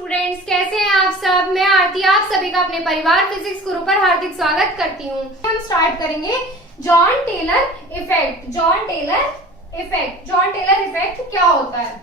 Students, कैसे हैं आप सब। मैं आरती आप सभी का अपने परिवार फिजिक्स गुरु पर हार्दिक स्वागत करती हूँ। हम स्टार्ट करेंगे Jahn Teller effect. Jahn Teller effect क्या होता है।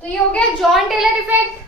तो ये हो गया जॉन टेलर इफेक्ट।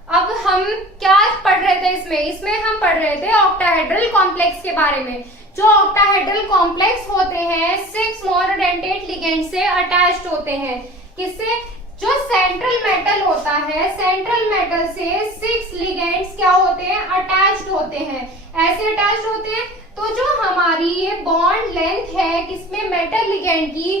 अब हम क्या पढ़ रहे थे इसमें हम पढ़ रहे थे ऑक्टाहेड्रल कॉम्प्लेक्स के बारे में। जो ऑक्टाहेड्रल कॉम्प्लेक्स होते हैं 6 मोनोडेंटेट लिगेंड से अटैच्ड होते हैं। किससे? जो सेंट्रल मेटल होता है, सेंट्रल मेटल से 6 लिगेंड्स क्या होते हैं? अटैच्ड होते हैं। ऐसे अटैच्ड होते हैं तो जो हमारी ये बॉन्ड लेंथ है किसमें? मेटल लिगेंड की,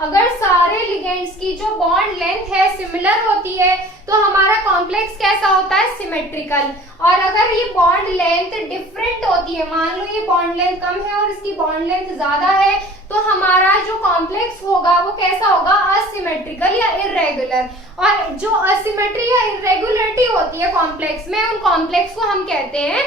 अगर सारे लिगेंड्स की जो बॉन्ड लेंथ है सिमिलर होती है तो हमारा कॉम्प्लेक्स कैसा होता है? सिमेट्रिकल। और अगर ये बॉन्ड लेंथ डिफरेंट होती है, मान लो ये बॉन्ड लेंथ कम है और इसकी बॉन्ड लेंथ ज्यादा है, तो हमारा जो कॉम्प्लेक्स होगा वो कैसा होगा? असिमेट्रिकल या इर्रेगुलर। और जो असिमेट्री या इर्रेगुलरिटी होती है कॉम्प्लेक्स में, उन कॉम्प्लेक्स को हम कहते हैं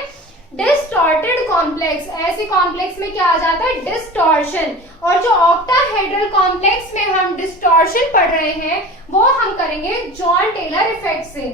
डिस्टॉर्टेड कॉम्प्लेक्स। ऐसे कॉम्प्लेक्स में क्या आ जाता है? डिस्टॉर्शन। और जो ऑक्टाहेड्रल कॉम्प्लेक्स में हम डिस्टॉर्शन पढ़ रहे हैं वो हम करेंगे जॉन टेलर इफेक्ट से।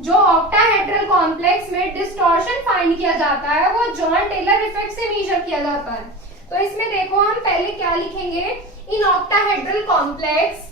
जो ऑक्टाहेड्रल कॉम्प्लेक्स में डिस्टॉर्शन फाइंड किया जाता है वो जॉन टेलर इफेक्ट से मेजर किया जाता है। तो इसमें देखो हम पहले क्या लिखेंगे, इन octahedral complex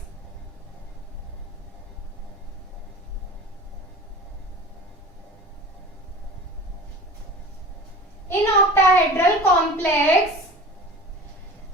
In octahedral complex,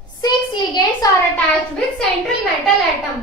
6 ligands are attached with central metal atom.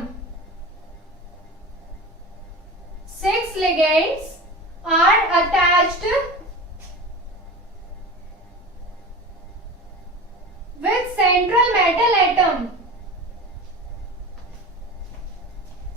6 ligands are attached with central metal atom.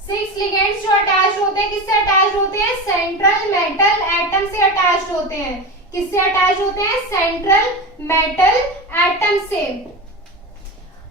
6 ligands जो अटैच होते हैं किससे अटैच होते हैं? सेंट्रल मेटल एटम से अटैच होते हैं। किससे अटैच होते हैं? सेंट्रल मेटल एटम से।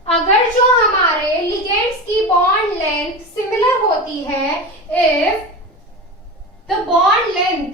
अगर जो हमारे लिगेंड्स की बॉन्ड लेंथ सिमिलर होती है, if the bond length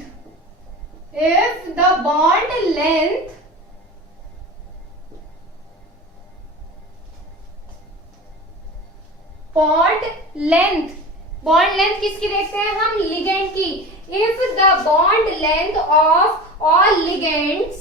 bond length किसकी देखते हैं हम? लिगेंड की। If the bond length of all ligands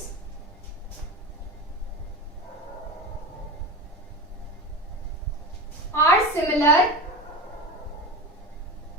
are similar,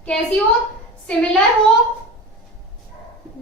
कैसी हो? सिमिलर हो,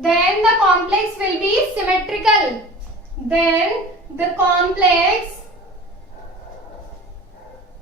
then the complex will be symmetrical. Then the complex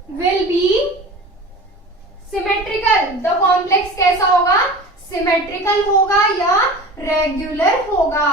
will be symmetrical. The complex कैसा होगा? सिमेट्रिकल होगा या रेगुलर होगा।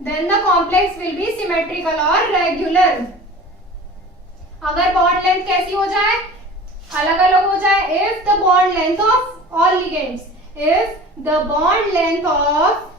Then the complex will be symmetrical और regular. अगर बॉन्ड लेंथ कैसी हो जाए? अलग अलग हो जाए। If the bond length of all ligands, if the bond length of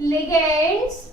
ligands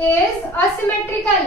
is asymmetrical,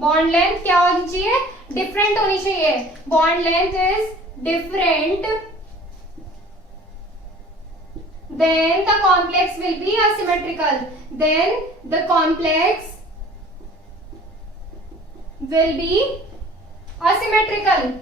bond length क्या होनी चाहिए? डिफरेंट होनी चाहिए। Bond length is different, then the complex will be asymmetrical. Then the complex will be asymmetrical.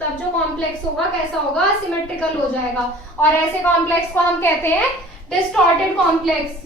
तब जो complex होगा कैसा होगा? सिमेट्रिकल हो जाएगा। और ऐसे कॉम्प्लेक्स को हम कहते हैं distorted complex.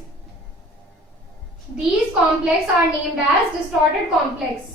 These complex are named as distorted complex.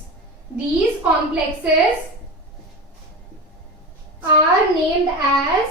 These complexes are named as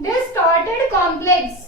distorted complex.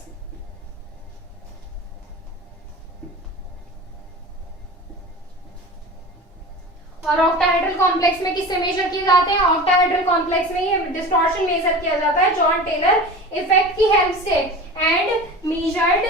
और ऑक्टाहेड्रल कॉम्प्लेक्स में किससे मेजर किए जाते हैं? ऑक्टाहेड्रल कॉम्प्लेक्स में ये डिस्टॉर्शन मेजर किया जाता है जॉन टेलर इफेक्ट की हेल्प से। And measured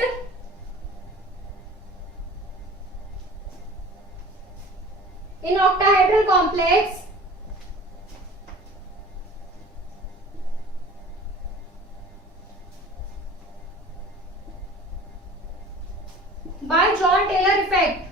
in octahedral complex by Jahn Teller effect.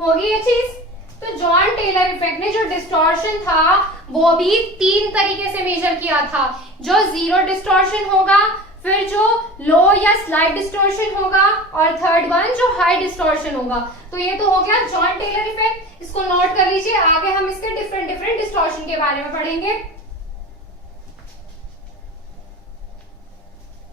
होगी ये चीज। तो जॉन टेलर इफेक्ट ने जो डिस्टॉर्शन था वो भी 3 तरीके से मेजर किया था, जो जीरो डिस्टॉर्शन होगा, फिर जो लो या स्लाइट डिस्टॉर्शन होगा, और थर्ड वन जो हाई डिस्टॉर्शन होगा। तो ये तो हो गया जॉन टेलर इफेक्ट, इसको नोट कर लीजिए। आगे हम इसके डिफरेंट डिफरेंट डिस्टॉर्शन के बारे में पढ़ेंगे।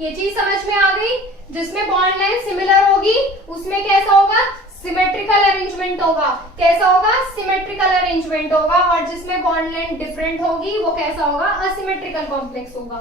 ये चीज समझ में आ गई। जिसमें बॉन्ड लाइन सिमिलर होगी उसमें कैसा होगा, सिमेट्रिकल अरेंजमेंट होगा। कैसा होगा, सिमेट्रिकल अरेंजमेंट होगा। और जिसमें बॉन्ड लाइन डिफरेंट होगी वो कैसा होगा, असिमेट्रिकल कॉम्प्लेक्स होगा।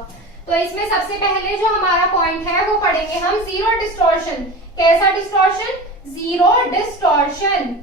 तो इसमें सबसे पहले जो हमारा पॉइंट है वो पढ़ेंगे हम जीरो डिस्टॉर्शन। कैसा distortion, zero distortion.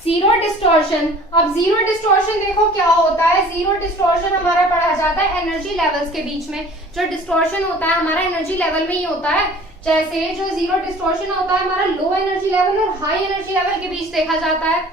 Zero distortion. अब जीरो डिस्टॉर्शन देखो क्या होता है। जीरो डिस्टॉर्शन हमारा पढ़ा जाता है एनर्जी लेवल्स के बीच में। जो डिस्टॉर्शन होता है हमारा एनर्जी लेवल में ही होता है। जैसे जो जीरो डिस्टॉर्शन होता है हमारा लो एनर्जी लेवल और हाई एनर्जी लेवल के बीच देखा जाता है।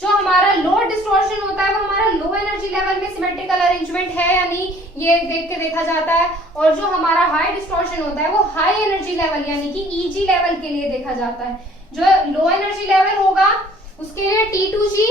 जो हमारा लो डिस्टॉर्शन होता है वो हमारा लो एनर्जी लेवल में सिमेट्रिकल अरेंजमेंट है या नहीं ये देख के देखा जाता है। और जो हमारा हाई डिस्टॉर्शन होता है वो हाई एनर्जी लेवल यानी कि ईजी लेवल के लिए देखा जाता है। जो लो एनर्जी लेवल होगा उसके लिए T2G,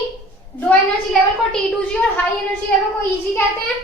लो एनर्जी लेवल को T2G और हाई एनर्जी लेवल को EG कहते हैं।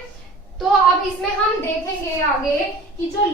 तो अब इसमें हम देखेंगे आगे कि जो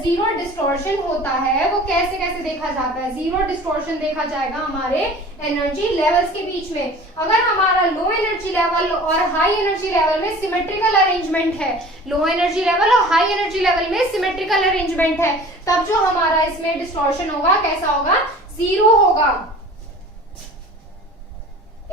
जीरो डिस्टॉर्शन होता है वो कैसे कैसे देखा जाता है। जीरो डिस्टॉर्शन देखा जाएगा हमारे एनर्जी लेवल्स के बीच में। अगर हमारा लो एनर्जी लेवल और हाई एनर्जी लेवल में सिमेट्रिकल अरेंजमेंट है, लो एनर्जी लेवल और हाई एनर्जी लेवल में सिमेट्रिकल अरेंजमेंट है, तब जो हमारा इसमें डिस्टॉर्शन होगा कैसा होगा, जीरो होगा।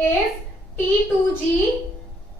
If T2G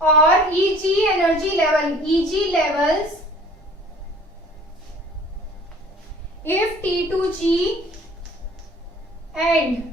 or EG energy level, EG levels, if T2G and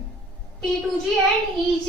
EG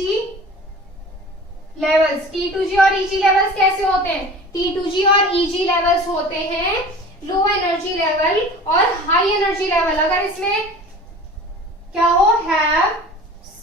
levels, T2G और EG levels कैसे होते हैं, T2G और EG levels होते हैं लो एनर्जी लेवल और हाई एनर्जी लेवल। अगर इसमें क्या हो, हैव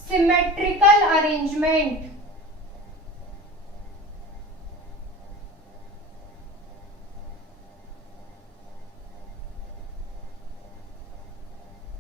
सिमेट्रिकल अरेंजमेंट।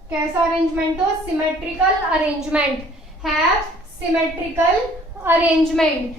कैसा अरेंजमेंट हो, symmetrical arrangement, have symmetrical arrangement.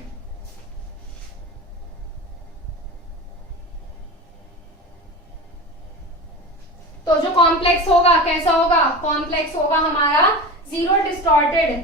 तो जो कॉम्प्लेक्स होगा कैसा होगा, कॉम्प्लेक्स होगा हमारा जीरो डिस्टॉर्टेड।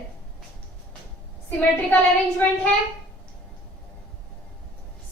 सिमेट्रिकल अरेंजमेंट है,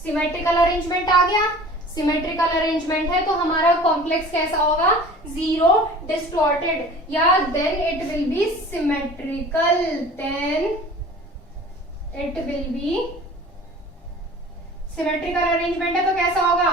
सिमेट्रिकल अरेंजमेंट आ गया। सिमेट्रिकल अरेंजमेंट है तो हमारा कॉम्प्लेक्स कैसा होगा, जीरो डिस्टॉर्टेड, या then it will be symmetrical, then it will be symmetrical arrangement है तो कैसा होगा,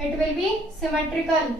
it will be symmetrical.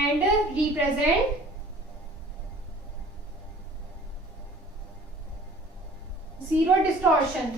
And represent zero distortion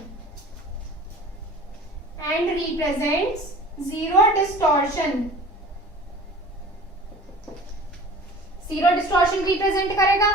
and represents zero distortion। Zero distortion represent करेगा।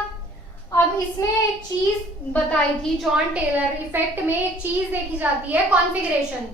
अब इसमें एक चीज बताई थी जॉन टेलर इफेक्ट में, एक चीज देखी जाती है कॉन्फ़िगरेशन।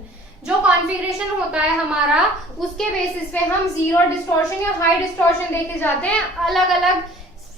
जो कॉन्फ़िगरेशन होता है हमारा उसके बेसिस पे हम जीरो डिस्टॉर्शन या हाई डिस्टॉर्शन देखे जाते हैं अलग अलग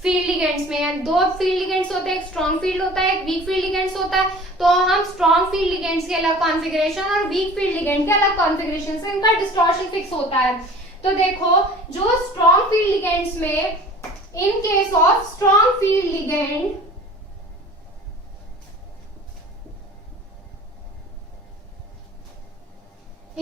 फील्ड लिगेंड्स में। दो फील्ड लिगेंड्स होते हैं, एक स्ट्रॉन्ग फील्ड होता है, एक वीक फील्ड लिगेंड्स होता है। तो हम स्ट्रॉन्ग फील्ड लिगेंड्स के अलग कॉन्फ़िगरेशन और वीक फील्ड लिगेंड के अलग कॉन्फ़िगरेशन से इनका डिस्टॉर्शन फिक्स होता है। तो देखो जो स्ट्रॉन्ग फील्ड लिगेंड्स में, in case of strong field ligand,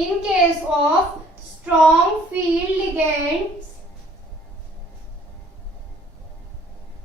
in case of strong field ligands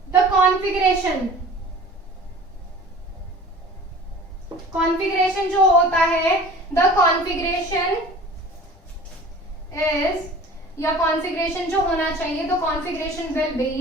the configuration जो होता है, the configuration is, या configuration जो होना चाहिए तो configuration will be,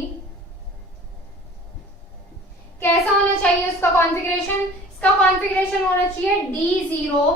कैसा होना चाहिए उसका कॉन्फ़िगरेशन, इसका कॉन्फ़िगरेशन होना चाहिए D0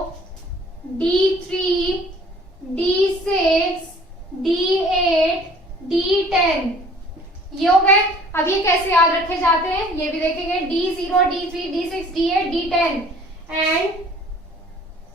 D3 D6, D8, D10 ये हो गए। अब ये कैसे याद रखे जाते हैं ये भी देखेंगे, D0, D3, D6, D8, D10 and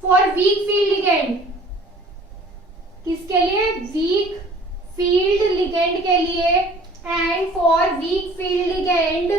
for week field ligand, किसके लिए? वीक फील्ड लिगेंड के लिए, and for week field ligand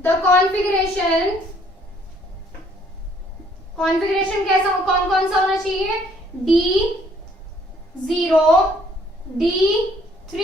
the configuration कैसा, कौन कौन सा होना चाहिए? D0, D3,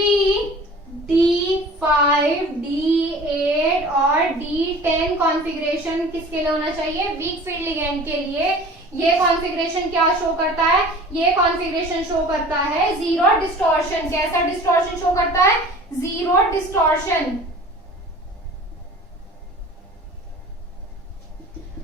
D5, D8 और D10 कॉन्फ़िगरेशन किसके लिए होना चाहिए? वीक फील्ड लिगेंड के लिए। ये कॉन्फ़िगरेशन क्या शो करता है? ये कॉन्फ़िगरेशन शो करता है जीरो डिस्टॉर्शन। कैसा डिस्टॉर्शन शो करता है? Zero distortion.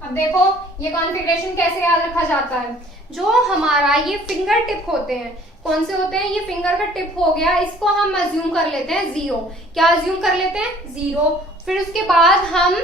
अब देखो ये कॉन्फ़िगरेशन कैसे याद रखा जाता है। जो हमारा ये फिंगर टिप होते हैं, कौन से होते हैं? ये फिंगर का टिप हो गया, इसको हम अज्यूम कर लेते हैं जीरो। क्या अज्यूम कर लेते हैं? जीरो। फिर उसके बाद हम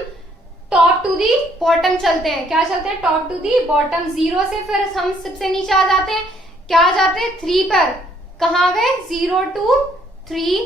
टॉप टू दी बॉटम चलते हैं। क्या चलते हैं? Top to the bottom. Zero से फिर हम सबसे नीचे आ जाते हैं। क्या आ जाते हैं? 3 पर। कहाँ गए? 0 to 3,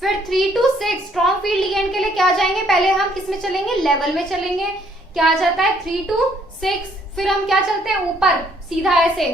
फिर 3 to 6। स्ट्रॉन्ग फील्ड लिगेंड के लिए क्या जाएंगे? पहले हम किस में चलेंगे? लेवल में चलेंगे। क्या आ जाता है? 3 to 6। फिर हम क्या चलते हैं? ऊपर, सीधा ऐसे।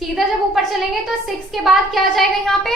सीधा जब ऊपर चलेंगे तो 6 के बाद क्या आ जाएगा? यहाँ पे,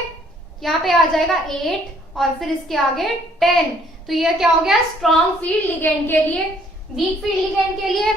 यहाँ पे आ जाएगा 8 और फिर इसके आगे 10। तो ये क्या हो गया? स्ट्रॉन्ग फील्ड लिगेंड के लिए। वीक फील्ड लिगेंड के लिए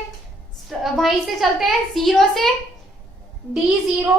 वहीं से चलते हैं 0 से D0,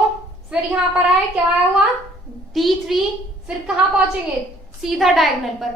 फिर यहाँ पर आए, क्या आया हुआ? D3, फिर कहाँ पहुंचेंगे? सीधा डायगोनल पर।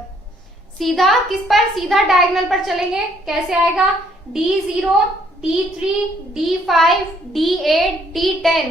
सीधा किस पर? सीधा डायगोनल पर चलेंगे। कैसे आएगा? D0, D3, D5, D8, D10,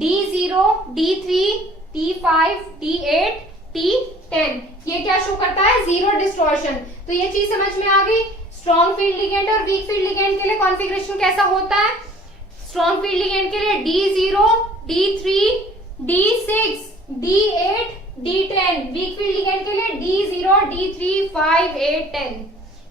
D0, D3, D5, D8, D10। ये क्या शो करता है? Zero distortion. तो ये चीज समझ में आ गई। स्ट्रॉन्ग फील्ड लिगेंड और वीक फील्ड लिगेंड के लिए कॉन्फ़िगरेशन कैसा होता है? स्ट्रॉन्ग फील्ड लिगेंड के लिए D0, D3, D6, D8, D10। Week field ligand के लिए D0, D3, 5, 8, 10।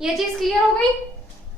ये चीज क्लियर हो गई।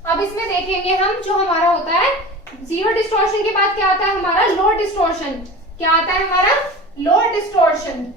अब इसमें देखेंगे हम, जो हमारा होता है जीरो डिस्टॉर्शन के बाद क्या आता है हमारा? लो डिस्टॉर्शन। क्या आता है हमारा? लो डिस्टॉर्शन।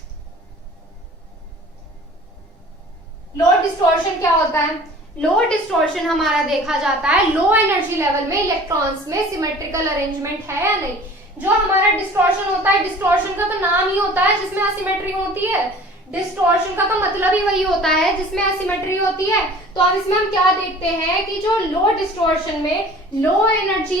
लो डिस्टॉर्शन क्या होता है? लो डिस्टॉर्शन हमारा देखा जाता है लो एनर्जी लेवल में इलेक्ट्रॉन्स में सिमेट्रिकल अरेंजमेंट है या नहीं। जो हमारा डिस्टॉर्शन होता है, डिस्टॉर्शन का तो नाम ही होता है जिसमें असिमेट्री होती है। डिस्टॉर्शन का तो मतलब ही वही होता है जिसमें असिमेट्री होती है। तो अब इसमें हम क्या देखते हैं कि जो लो डिस्टॉर्शन में लो एनर्जी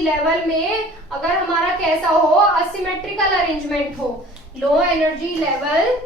लेवल में अगर हमारा कैसा हो? असिमेट्रिकल अरेंजमेंट हो। लो energy level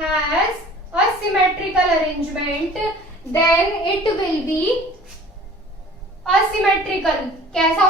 has asymmetrical arrangement, then it will be asymmetrical। कैसा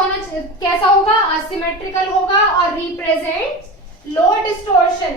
होगा? asymmetrical होगा और represents low distortion।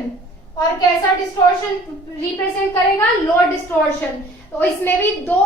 और कैसा डिस्टॉर्शन रिप्रेजेंट करेगा? लो डिस्टॉर्शन। तो इसमें भी दो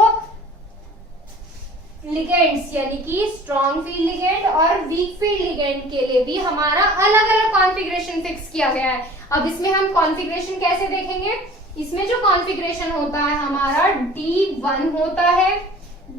लिगेंड्स यानी कि स्ट्रॉन्ग फील्ड लिगेंड और वीक फील्ड लिगेंड के लिए भी हमारा अलग अलग कॉन्फ़िगरेशन फिक्स किया गया है। अब इसमें हम कॉन्फ़िगरेशन कैसे देखेंगे? इसमें जो कॉन्फ़िगरेशन होता है हमारा D1 होता है,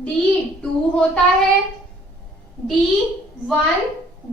D2 होता है, D1,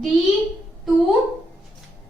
D2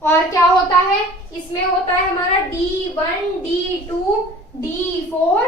और क्या होता है? इसमें होता है हमारा D1, D2, D4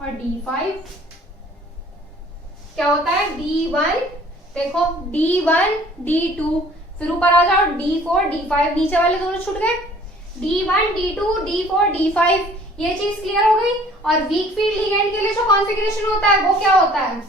और D5। क्या होता है? D1, देखो D1, D2, फिर ऊपर आ जाओ D4, D5, नीचे वाले दोनों छूट गए। D1, D2, D4, D5। ये चीज क्लियर हो गई। और वीक फील्ड लिगेंड के लिए जो कॉन्फ़िगरेशन होता है वो क्या होता है?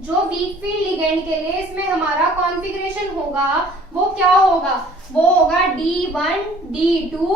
जो वीक फील्ड लिगेंड के लिए इसमें हमारा कॉन्फ़िगरेशन होगा वो क्या होगा? वो होगा D1, D2,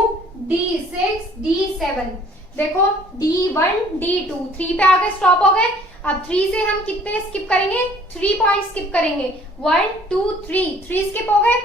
D6, D7। देखो D1, D2, 3 पे आगे स्टॉप हो गए। अब 3 से हम कितने स्किप करेंगे? 3 पॉइंट स्किप करेंगे। 1, 2, 3 स्किप हो गए।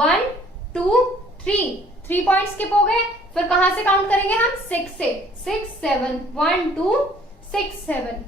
1, 2, 3 पॉइंट स्किप हो गए। फिर कहां से काउंट करेंगे हम? 6 से। 6, 7, 1, 2, 6, 7।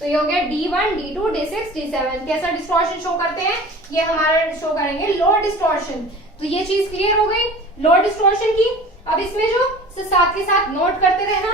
तो ये हो गया D1, D2, D6, D7। कैसा डिस्टॉर्शन शो करते हैं? ये हमारा शो करेंगे लो डिस्टॉर्शन। तो ये चीज क्लियर हो गई लो डिस्टॉर्शन की। अब इसमें जो साथ के साथ नोट करते रहना,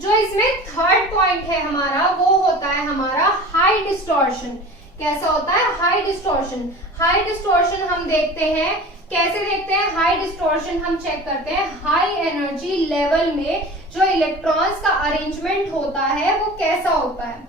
जो इसमें थर्ड पॉइंट है हमारा वो होता है हमारा हाई डिस्टॉर्शन। कैसा होता है, हाई डिस्टॉर्शन। हाई डिस्टॉर्शन हम देखते हैं, कैसे देखते हैं हाई डिस्टॉर्शन, हम चेक करते हैं हाई एनर्जी लेवल में जो इलेक्ट्रॉन्स का अरेंजमेंट होता है वो कैसा होता है,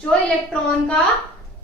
जो इलेक्ट्रॉन का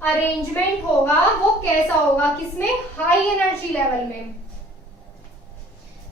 अरेंजमेंट होगा वो कैसा होगा, किसमें, हाई एनर्जी लेवल में।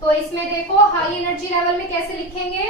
तो इसमें देखो हाई एनर्जी लेवल में कैसे लिखेंगे,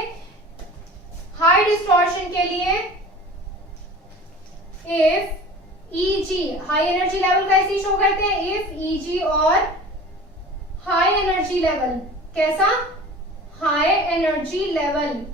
हाई डिस्टॉर्शन के लिए if Eg, high energy level कैसे शो करते हैं, इफ Eg और हाई एनर्जी लेवल, कैसा, high energy level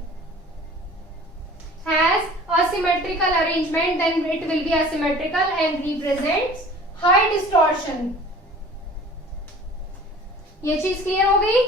has asymmetrical arrangement, then it will be asymmetrical and represents high distortion. ये चीज क्लियर हो गई।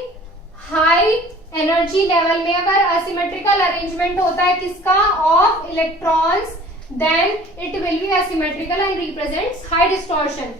हाई एनर्जी लेवल में अगर असिमेट्रिकल अरेंजमेंट होता है किसका, of electrons, then it will be asymmetrical and represents high distortion.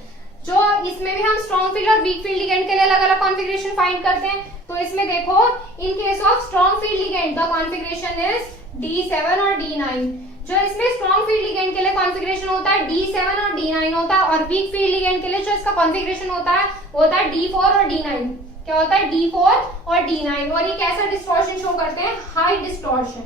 जो इसमें भी हम स्ट्रॉन्ग फील्ड और वीक फील्ड लिगेंड के लिए अलग अलग कॉन्फ़िगरेशन फाइंड करते हैं। तो इसमें देखो in case of strong field ligand the configuration is D7 और D9। जो इसमें स्ट्रॉन्ग फील्ड लिगेंड के लिए कॉन्फ़िगरेशन होता है D7 और D9 होता है, और वीक फील्ड लिगेंड के लिए जो इसका कॉन्फ़िगरेशन होता है वो होता है D4 और D9। क्या होता है, D4 और D9। और ये कैसा डिस्टॉर्शन शो करते हैं, हाई डिस्टॉर्शन।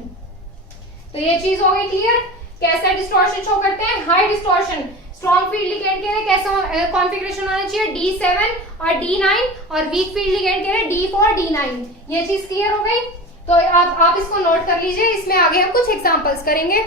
तो ये चीज हो गई क्लियर, कैसा डिस्टॉर्शन शो करते हैं, high distortion. Strong field ligand के लिए कैसा कॉन्फ़िगरेशन होना चाहिए, D7 और D9, और वीक फील्ड लिगेंड के लिए D4 D9। ये चीज क्लियर हो गई। तो आप इसको नोट कर लीजिए, इसमें आगे हम कुछ एग्जांपल्स करेंगे।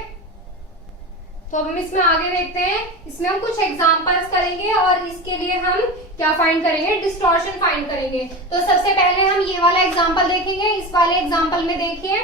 तो अब हम इसमें आगे देखते हैं, इसमें हम कुछ एग्जांपल्स करेंगे और इसके लिए हम क्या फाइंड करेंगे, डिस्टॉर्शन फाइंड करेंगे। तो सबसे पहले हम ये वाला एग्जांपल देखेंगे। इस वाले एग्जांपल में देखिए,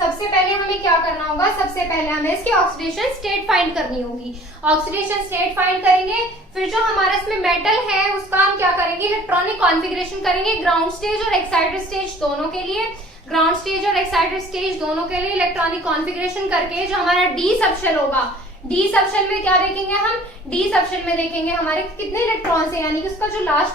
सबसे पहले हमें क्या करना होगा, सबसे पहले हमें इसकी ऑक्सीडेशन स्टेट फाइंड करनी होगी। ऑक्सीडेशन स्टेट फाइंड करेंगे, फिर जो हमारा इसमें मेटल है उसका हम क्या करेंगे, इलेक्ट्रॉनिक कॉन्फ़िगरेशन करेंगे ग्राउंड स्टेज और एक्साइटेड स्टेज दोनों के लिए। ग्राउंड स्टेज और एक्साइटेड स्टेज दोनों के लिए इलेक्ट्रॉनिक कॉन्फ़िगरेशन करके जो हमारा डी सबशेल होगा, डी सबशेल में क्या देखेंगे हम, डी सबशेल में देखेंगे हमारे कितने इलेक्ट्रॉन्स हैं, यानी कि उसका जो लास्ट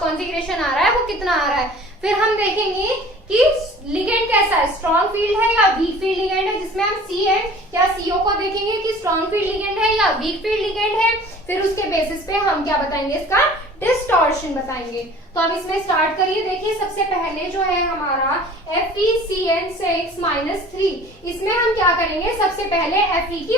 कॉन्फ़िगरेशन आ रहा है वो कितना आ रहा है। फिर हम देखेंगे कि लिगेंड कैसा है, स्ट्रॉन्ग फील्ड है या वीक फील्ड लिगेंड है, जिसमें हम सी एंड या सीओ को देखेंगे कि स्ट्रॉन्ग फील्ड लिगेंड है या वीक फील्ड लिगेंड है। फिर उसके बेसिस पे हम क्या बताएंगे, इसका डिस्टॉर्शन बताएंगे। तो अब इसमें स्टार्ट करिए। देखिए सबसे पहले जो है हमारा FeCN6-3, इसमें हम क्या करेंगे, सबसे पहले Fe की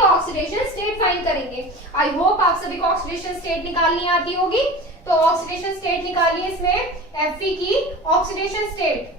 ऑक्सीडेशन स्टेट फाइंड करेंगे। आई होप आप सभी को ऑक्सीडेशन स्टेट निकालनी आती होगी। तो ऑक्सीडेशन स्टेट निकालिए इसमें, Fe की ऑक्सीडेशन स्टेट।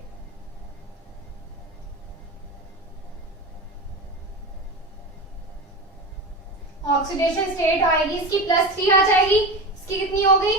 ऑक्सीडेशन स्टेट आएगी इसकी +3 आ जाएगी। इसकी कितनी हो गई,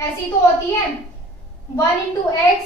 ऐसी तो होती है 1 × x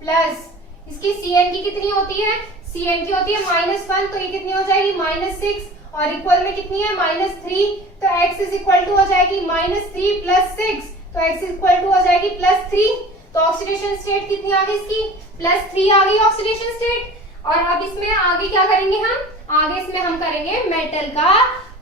प्लस इसकी Cn की कितनी होती है, Cn की होती है -1, तो ये कितनी हो जाएगी -6, और इक्वल में कितनी है -3, तो x इज इक्वल टू हो जाएगी -3 + 6, तो x इज इक्वल टू हो जाएगी +3। तो ऑक्सीडेशन स्टेट कितनी आ गई इसकी, +3 आ गई ऑक्सीडेशन स्टेट। और अब इसमें आगे क्या करेंगे हम, आगे इसमें हम करेंगे मेटल का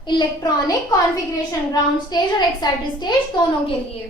इलेक्ट्रॉनिक कॉन्फ़िगरेशन ग्राउंड स्टेज और एक्साइटेड स्टेज दोनों के लिए।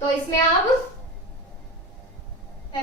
तो इसमें आप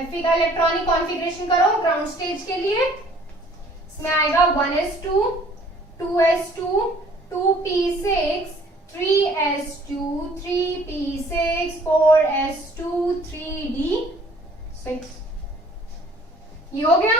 Fe का इलेक्ट्रॉनिक कॉन्फ़िगरेशन करो ग्राउंड स्टेज के लिए। इसमें आएगा 1s2, 2s2, 2p6, 3s2, 3p6, 4s2, 3d6। ये हो गया।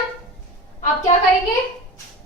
अब क्या करेंगे,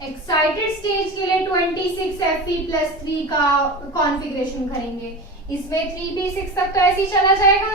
एक्साइटेड स्टेज के लिए 26 Fe + 3 का कॉन्फ़िगरेशन करेंगे। इसमें 3p6 तक तो ऐसे ही चला जाएगा,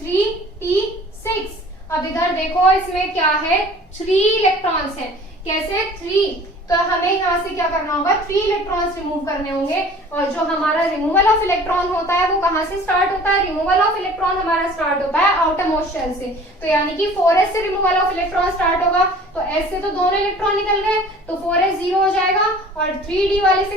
3p6। अब इधर देखो इसमें क्या है, 3 इलेक्ट्रॉन्स हैं। कैसे 3, तो हमें यहाँ से क्या करना होगा, 3 इलेक्ट्रॉन्स रिमूव करने होंगे। और जो हमारा रिमूवल ऑफ इलेक्ट्रॉन होता है वो कहाँ से स्टार्ट होता है, रिमूवल ऑफ इलेक्ट्रॉन हमारा स्टार्ट होता है आउटर मोस्ट शेल से। तो यानी कि 4s से रिमूवल ऑफ इलेक्ट्रॉन स्टार्ट होगा, तो s से तो दोनों इलेक्ट्रॉन निकल गए, तो 4s 0 हो जाएगा। और 3d वाले से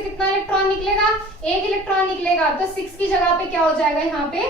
कितना इलेक्ट्रॉन निकलेगा, 1 इलेक्ट्रॉन निकलेगा, तो 6 की जगह पे क्या हो जाएगा यहाँ पे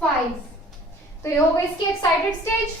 5। तो ये होगा इसकी एक्साइटेड स्टेज।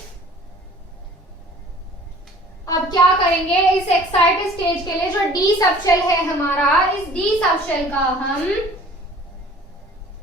अब क्या करेंगे, इस एक्साइटेड स्टेज के लिए जो डी सबशेल है हमारा, इस डी सबशेल का हम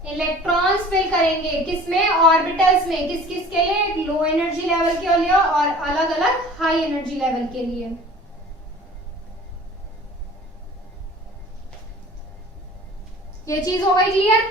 इलेक्ट्रॉन्स फिल करेंगे किसमें, ऑर्बिटल्स में। किस किस के लिए, लो एनर्जी लेवल के लिए और अलग अलग हाई एनर्जी लेवल के लिए। ये चीज हो गई क्लियर।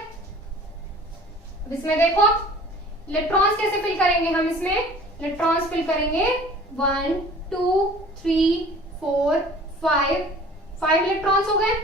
अब इसमें देखो इलेक्ट्रॉन्स कैसे फिल करेंगे हम, इसमें इलेक्ट्रॉन्स फिल करेंगे 1 2 3 4 5 इलेक्ट्रॉन्स हो गए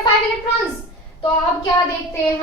5 इलेक्ट्रॉन्स। तो अब क्या देखते हैं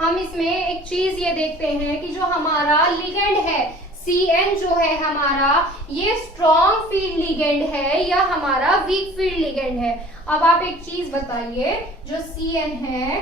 हम इसमें एक चीज ये देखते हैं कि जो हमारा लिगेंड है Cn जो है हमारा, ये स्ट्रॉन्ग फील्ड लिगेंड है या हमारा वीक फील्ड लिगेंड है। अब आप एक चीज बताइए, जो Cn है,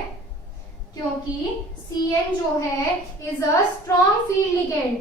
क्योंकि Cn जो है is a strong field ligand.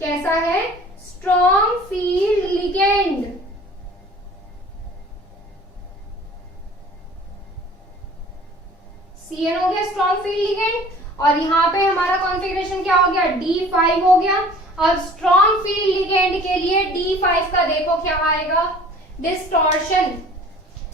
कैसा है? Strong field ligand. Cn हो गया स्ट्रॉन्ग फील्ड लिगेंड, और यहाँ पे हमारा कॉन्फ़िगरेशन क्या हो गया? D5 हो गया। अब स्ट्रॉन्ग फील्ड लिगेंड के लिए D5 का देखो क्या आएगा, डिस्टॉर्शन।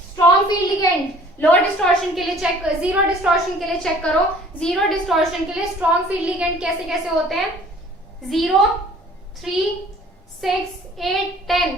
स्ट्रॉन्ग फील्ड लिगेंड लो डिस्टॉर्शन के लिए चेक, जीरो डिस्टॉर्शन के लिए चेक करो। जीरो डिस्टॉर्शन के लिए स्ट्रॉन्ग फील्ड लिगेंड कैसे कैसे होते हैं? 0 3 6 8 10।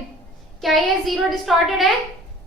क्या ये जीरो डिस्टॉर्टेड है?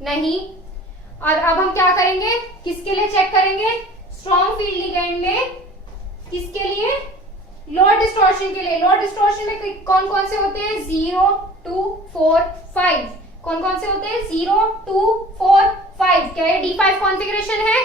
नहीं। और अब हम क्या करेंगे, किसके लिए चेक करेंगे? स्ट्रॉन्ग फील्ड लिगेंड में किसके लिए? लो डिस्टॉर्शन के लिए। लो डिस्टॉर्शन में कौन कौन से होते हैं? 0 2 4 5। कौन कौन से होते हैं? 0 2 4 5। क्या ये D5 कॉन्फ़िगरेशन है?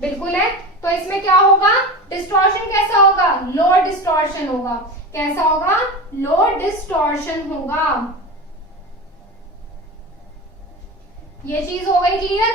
बिल्कुल है। तो इसमें क्या होगा? डिस्टॉर्शन कैसा होगा? लो डिस्टॉर्शन होगा। कैसा होगा? लो डिस्टॉर्शन होगा। ये चीज हो गई क्लियर?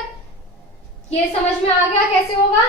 ये समझ में आ गया कैसे होगा?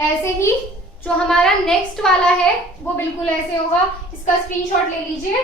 ऐसे ही जो हमारा नेक्स्ट वाला है वो बिल्कुल ऐसे होगा। इसका स्क्रीनशॉट ले लीजिए।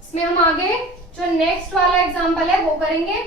इसमें हम आगे जो नेक्स्ट वाला एग्जांपल है वो करेंगे।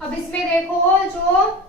अब इसमें देखो जो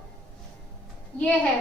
ये है,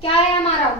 क्या है हमारा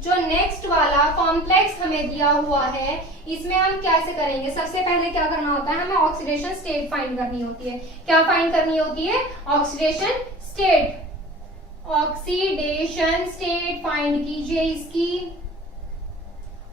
जो नेक्स्ट वाला कॉम्प्लेक्स हमें दिया हुआ है, इसमें हम कैसे करेंगे? सबसे पहले क्या करना होता है? हमें ऑक्सीडेशन स्टेट फाइंड करनी होती है। क्या फाइंड करनी होती है? Oxidation state. Oxidation state find कीजिए इसकी।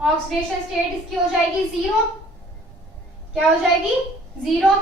ऑक्सीडेशन स्टेट इसकी हो जाएगी 0। क्या हो जाएगी? 0।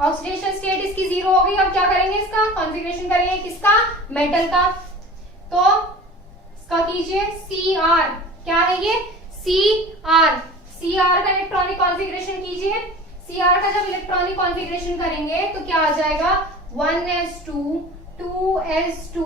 ऑक्सीडेशन स्टेट इसकी 0 हो गई। अब क्या करेंगे? इसका कॉन्फ़िगरेशन करेंगे। किसका? मेटल का। तो इसका कीजिए Cr। क्या है ये? Cr। Cr का इलेक्ट्रॉनिक कॉन्फ़िगरेशन कीजिए। Cr का जब इलेक्ट्रॉनिक कॉन्फ़िगरेशन करेंगे तो क्या आ जाएगा? 1s2 2s2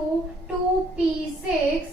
2p6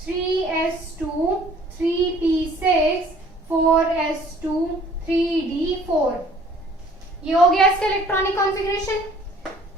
3s2 3p6 4s2 3d4। ये हो गया इसका इलेक्ट्रॉनिक कॉन्फ़िगरेशन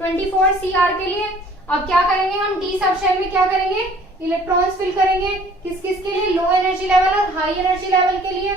24 Cr के लिए। अब क्या करेंगे हम? डी सब शेल में क्या करेंगे? इलेक्ट्रॉन्स फिल करेंगे। किस किस के लिए? लो एनर्जी लेवल और हाई एनर्जी लेवल के लिए।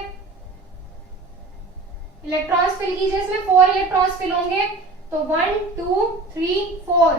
इलेक्ट्रॉन्स फिल कीजिए। इसमें 4 इलेक्ट्रॉन्स फिल होंगे। तो 1 2 3 4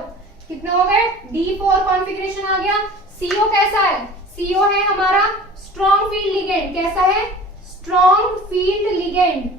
कितने हो गए? D4 कॉन्फ़िगरेशन आ गया। CO कैसा है? CO है हमारा स्ट्रॉन्ग फील्ड लिगेंड। कैसा है? Strong field ligand.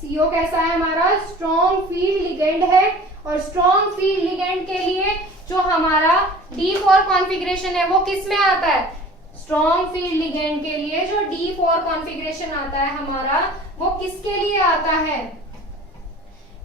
CO कैसा है हमारा? स्ट्रॉन्ग फील्ड लिगेंड है। और स्ट्रॉन्ग फील्ड लिगेंड के लिए जो हमारा D4 कॉन्फ़िगरेशन है वो किस में आता है? स्ट्रॉन्ग फील्ड लिगेंड के लिए जो D4 कॉन्फ़िगरेशन आता है हमारा, वो किसके लिए आता है?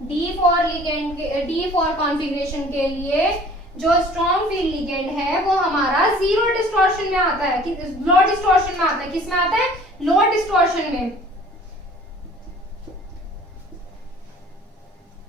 D4 लिगेंड के, D4 कॉन्फ़िगरेशन के लिए जो स्ट्रॉन्ग फील्ड लिगेंड है वो हमारा जीरो डिस्टॉर्शन में आता है, लो डिस्टॉर्शन में आता है। किस में आता है? लो डिस्टॉर्शन में।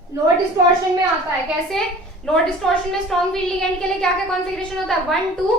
लो डिस्टॉर्शन में आता है। कैसे? लो डिस्टॉर्शन में स्ट्रॉन्ग फील्ड लिगेंड के लिए क्या क्या कॉन्फ़िगरेशन होता है? 1 2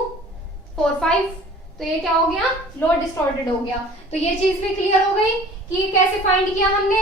4 5। तो ये क्या हो गया? लो डिस्टॉर्टेड हो गया। तो ये चीज भी क्लियर हो गई कि कैसे फाइंड किया हमने।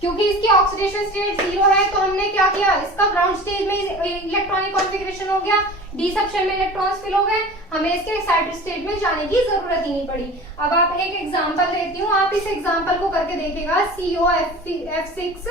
क्योंकि इसकी ऑक्सीडेशन स्टेट 0 है तो हमने क्या किया? इसका ग्राउंड स्टेज में इलेक्ट्रॉनिक कॉन्फ़िगरेशन हो गया। डी सेक्शन में इलेक्ट्रॉन्स फिल हो गए। हमें इसके एक्साइटेड स्टेट में जाने की जरूरत ही नहीं पड़ी। अब आप एक एग्जांपल देती हूँ, आप इस एग्जांपल को करके देखिएगा। COF6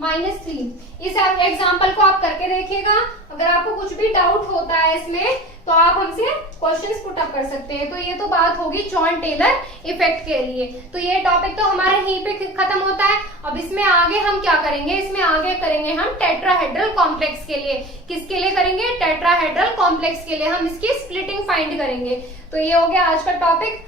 -3। इस एग्जांपल को आप करके देखिएगा। अगर आपको कुछ भी डाउट होता है इसमें तो आप हमसे क्वेश्चंस पुट अप कर सकते हैं। तो ये तो बात होगी जॉन टेलर इफेक्ट के लिए। तो ये टॉपिक तो हमारे यहीं पे खत्म होता है। अब इसमें आगे हम क्या करेंगे? इसमें आगे करेंगे हम टेट्राहेड्रल कॉम्प्लेक्स के लिए। किसके लिए करेंगे? टेट्राहेड्रल कॉम्प्लेक्स के लिए हम इसकी स्प्लिटिंग फाइंड करेंगे। तो ये हो गया आज का टॉपिक।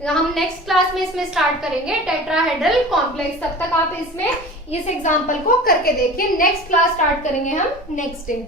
हम नेक्स्ट क्लास में इसमें स्टार्ट करेंगे टेट्राहेड्रल कॉम्प्लेक्स। तब तक आप इसमें इस एग्जांपल को करके देखिए। नेक्स्ट क्लास स्टार्ट करेंगे हम नेक्स्ट डे।